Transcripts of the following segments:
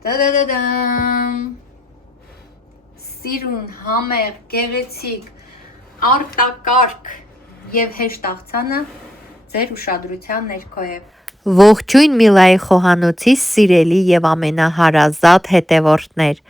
Տա-դա-դա-դամ։ Սիրուն, համեղ, գեղեցիկ, արտակարգ եւ հեշտ աղցանը ձեր ուշադրության ներքո է։ Ողջույն Միլայի խոհանոցի սիրելի եւ ամենահարազատ հետևորդներ։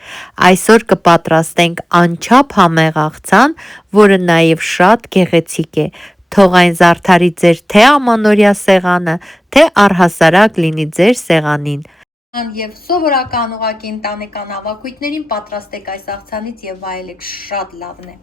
Այսօր կպատրաստենք անչափ համեղ աղցան, որը նաեւ շատ գեղեցիկ է։ Թող այն զարդարի ձեր թե ամանորյա սեղանը, թե առհասարակ լինի ձեր սեղանին։ Եվ սովորական ուղղակի ընտանեկան ավագույթներին պատրաստեք այս աղցանից եւ վայելեք, շատ լավն է։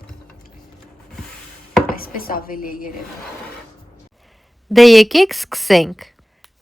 Այսպես ավելի է երևում։ Դե եկեք սկսենք։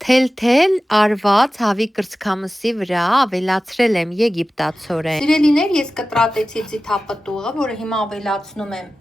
Թել-թել արված հավի կրծքամսի վրա ավելացրել եմ եգիպտացորեն։ Սիրելիներ, ես կտրատեցի ձիթապտուղը, որը հիմա ավելացնում եմ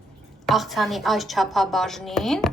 աղցանի այս չափաբաժնին։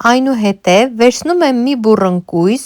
Այնուհետև վերցնում եմ մի բուռ ընկույզ,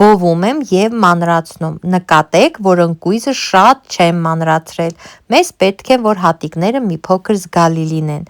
բովում եմ եւ մանրացնում։ Նկատեք, որ ընկույզը շատ չեմ մանրացրել։ Մեզ պետք է, որ հատիկները մի փոքր զգալի լինեն։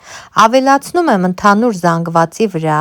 Ավելացնում եմ ընդհանուր զանգվածի վրա,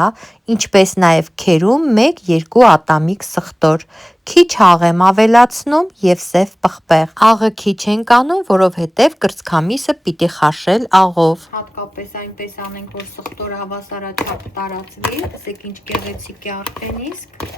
ինչպես նաեւ քերում 1-2 ատամիկ սխտոր։ Քիչ աղ եմ ավելացնում եւ սև պղպեղ։ Աղը քիչ ենք անում, որովհետեւ կրծքամիսը պիտի խաշել աղով։ Հատկապես այնպես անենք, որ սխտորը հավասարաչափ տարածվի, ասեք ինչ գեղեցիկ է արդեն իսկ,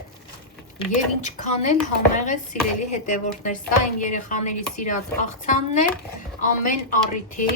եւ ինչքան էլ համեղ է, սիրելի հետևորդներ, սա իմ երեխաների սիրած աղցանն է, ամեն առիթի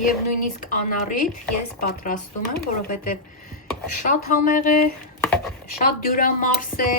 եւ նույնիսկ անառիթ ես պատրաստում եմ, որովհետեւ շատ համեղ է, շատ դյուրամարս է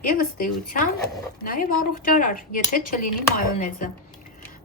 եւ ըստ էության նաեւ առողջարար, եթե չլինի մայոնեզը։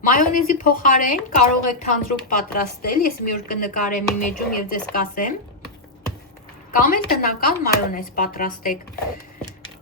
Մայոնեզի փոխարեն կարող եք թանձրուկ պատրաստել, ես մի օր կնկարեմ իմ էջում եւ ձեզ կասեմ, կամ էլ տնական մայոնեզ պատրաստեք,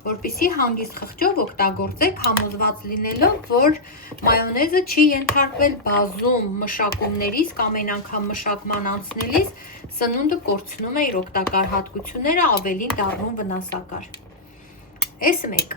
որպեսզի հանգիստ խղճով օգտագործեք, համոզված լինելով, որ մայոնեզը չի ենթարկվել բազում մշակումներից կամ ամեն անգամ մշակման անցնելիս սնունդը կորցնում է իր օգտակար հատկությունները, ավելին դառնում վնասակար։ Էս մեկը։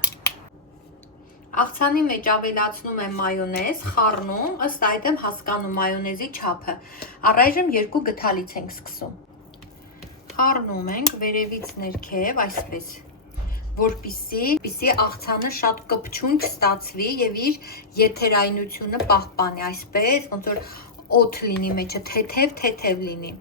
Աղցանի մեջ ավելացնում եմ մայոնեզ, խառնում, ըստ այդ եմ հասկանում մայոնեզի չափը։ Առայժմ 2 գդալից ենք սկսում։ Խառնում ենք վերևից ներքև, այսպես, որպեսզի աղցանը շատ կպչուն չստացվի եւ իր եթերայնությունը պահպանի, այսպես, ոնց որ օդ լինի մեջը, թեթև լինի։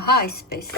Ահա, այսպես։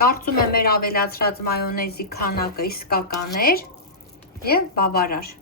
Կարծում եմ մեր ավելացրած մայոնեզի քանակը իսկական էր եւ բավարար։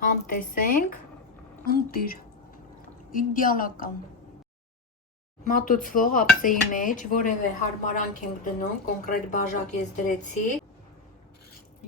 Համտեսենք, ընտիր, իդեալական։ Մատուցվող ափսեի մեջ որևէ հարմարանք ենք դնում, կոնկրետ բաժակ ես դրեցի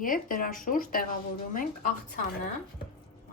եւ դրա շուրջ տեղավորում ենք աղցանը,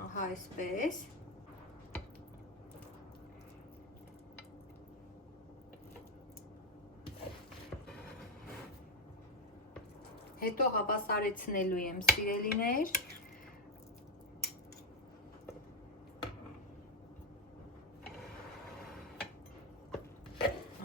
ահա այսպես։ Հետո հավասարեցնելու եմ, սիրելիներ։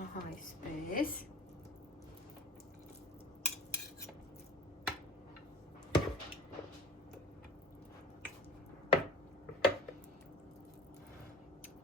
Ահա այսպես։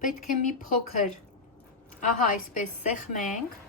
Պետք է մի փոքր, ահա այսպես սեղմենք,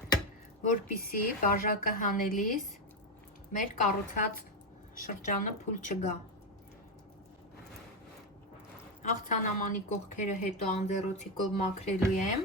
որպեսզի բաժակը հանելիս մեր կառուցած շրջանը փուլ չգա։ Աղցանամանի կողքերը հետո անձեռոցիկով մաքրելու եմ։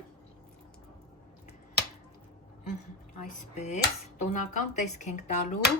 Այսպես, տոնական տեսք ենք տալու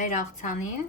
մեր աղցանին,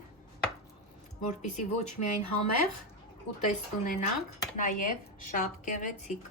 որպեսզի ոչ միայն համեղ ուտեստ ունենանք, նաեւ շատ գեղեցիկ։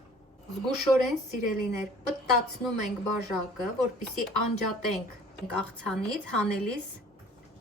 Զգուշորեն, սիրելիներ, պտտացնում ենք բաժակը, որպեսզի անջատենք աղցանից, հանելիս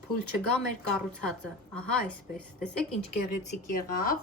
փուլ չգա մեր կառուցածը։ Ահա այսպես, տեսեք ինչ գեղեցիկ եղավ։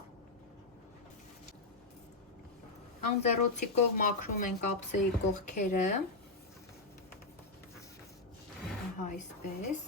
Անձեռոցիկով մաքրում ենք ափսեի կողքերը։ Ահա այսպես։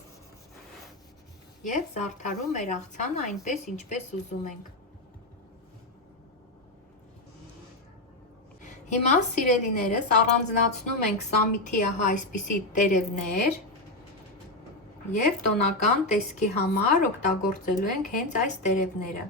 Եվ զարդարում մեր աղցանը այնպես, ինչպես ուզում ենք։ Հիմա, սիրելիներս, առանձնացնում ենք սամիթի ահա այսպիսի տերևներ եւ տոնական տեսքի համար օգտագործելու ենք հենց այս տերևները։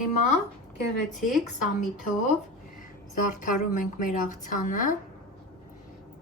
Հիմա գեղեցիկ սամիթով զարդարում ենք մեր աղցանը,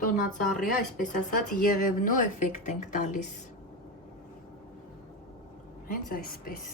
տոնածառի, այսպես ասած, եղևնու էֆեկտ ենք տալիս։ Հենց այսպես։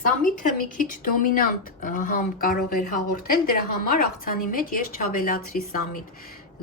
Սամիթը մի քիչ դոմինանտ համ կարող էր հաղորդել, դրա համար աղցանի մեջ ես չավելացրի սամիթ,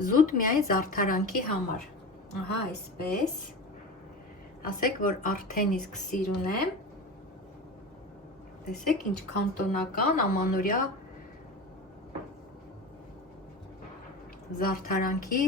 զուտ միայն զարդարանքի համար։ Ահա այսպես, ասեք, որ արդեն իսկ սիրուն եմ, տեսեք ինչքան տոնական ամանորյա զարդարանքի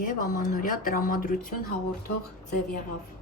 և ամանորյա տրամադրություն հաղորդող ձև եղավ։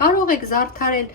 Կարող եք զարդարել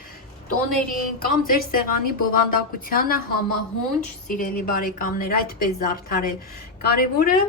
տոներին կամ ձեր սեղանի բովանդակությանը համահունչ, սիրելի բարեկամներ, այդպես զարդարել։ Կարևորը,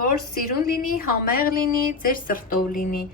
որ սիրուն լինի, համեղ լինի, ձեր սրտով լինի,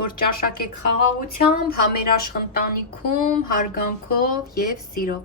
որ ճաշակեք խաղաղությամբ, համերաշխ ընտանիքում, հարգանքով և սիրով։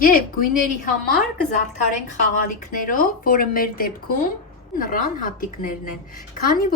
Եվ գույների համար կզարդարենք խաղալիքներով, որը մեր դեպքում նռան հատիկներն են։ Քանի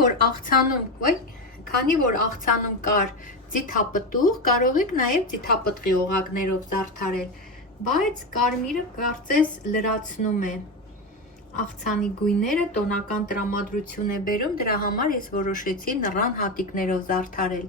որ աղցանում կար ձիթապտուղ, կարող եք նաև ձիթապտղի օղակներով զարդարել, բայց կարմիրը կարծես լրացնում է աղցանի գույները, տոնական տրամադրություն է բերում, դրա համար ես որոշեցի նռան հատիկներով զարդարել։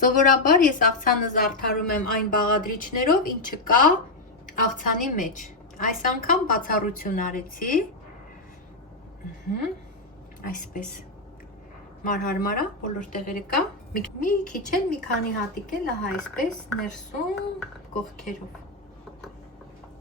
Սովորաբար ես աղցանը զարդարում եմ այն բաղադրիչներով, ինչը կա աղցանի մեջ։ Այս անգամ բացառություն արեցի։ Այսպես։ Մարհարմարա, բոլոր տեղերը կա։ Մի քիչ էլ, մի քանի հատիկ էլ, ահա այսպես, ներսում կողքերով։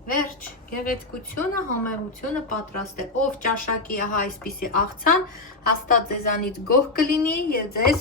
Վերջ, գեղեցկությունը, համեղությունը պատրաստ է։ Ով ճաշակի ահա այսպիսի աղցան, հաստատ ձեզանից գոհ կլինի և ձեզ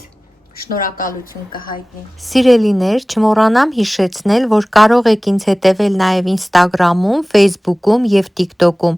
շնորհակալություն կհայտնի։ Սիրելիներ, չմոռանամ հիշեցնել, որ կարող եք ինձ հետևել նաև Instagram-ում, Facebook-ում և TikTok-ում։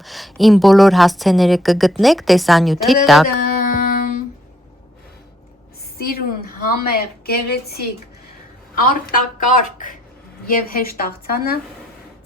Իմ բոլոր հասցեները կգտնեք տեսանյութի տակ։ Սիրուն, համեղ, գեղեցիկ, արտակարգ և հեշտ աղցանը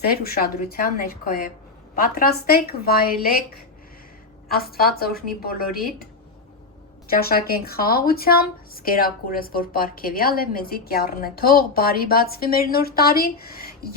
ձեր ուշադրության ներքո է։ Պատրաստեք, վայելեք, Աստված օրհնի բոլորիդ, ճաշակենք խաղաղությամբ, սկերակուրս, որ պարգևյալ է, մեզի կյառն է, թող բարի բացվի մեր նոր տարին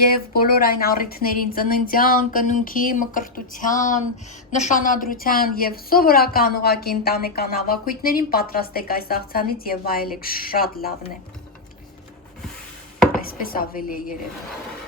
և բոլոր այն առիթներին ծննդյան, կնունքի, մկրտության, նշանադրության և սովորական ուղղակի ընտանեկան ավագույթներին պատրաստեք այս աղցանից և վայելեք, շատ լավն է։ Այսպես ավելի է երևում։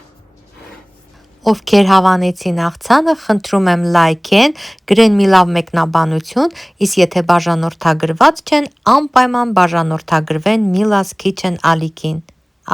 Ովքեր հավանեցին աղցանը, խնդրում եմ լայքեն, գրեն մի լավ մեկնաբանություն, իսկ եթե բաժանորդագրված չեն, անպայման բաժանորդագրվեն Mila's Kitchen ալիքին։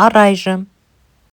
Առայժմ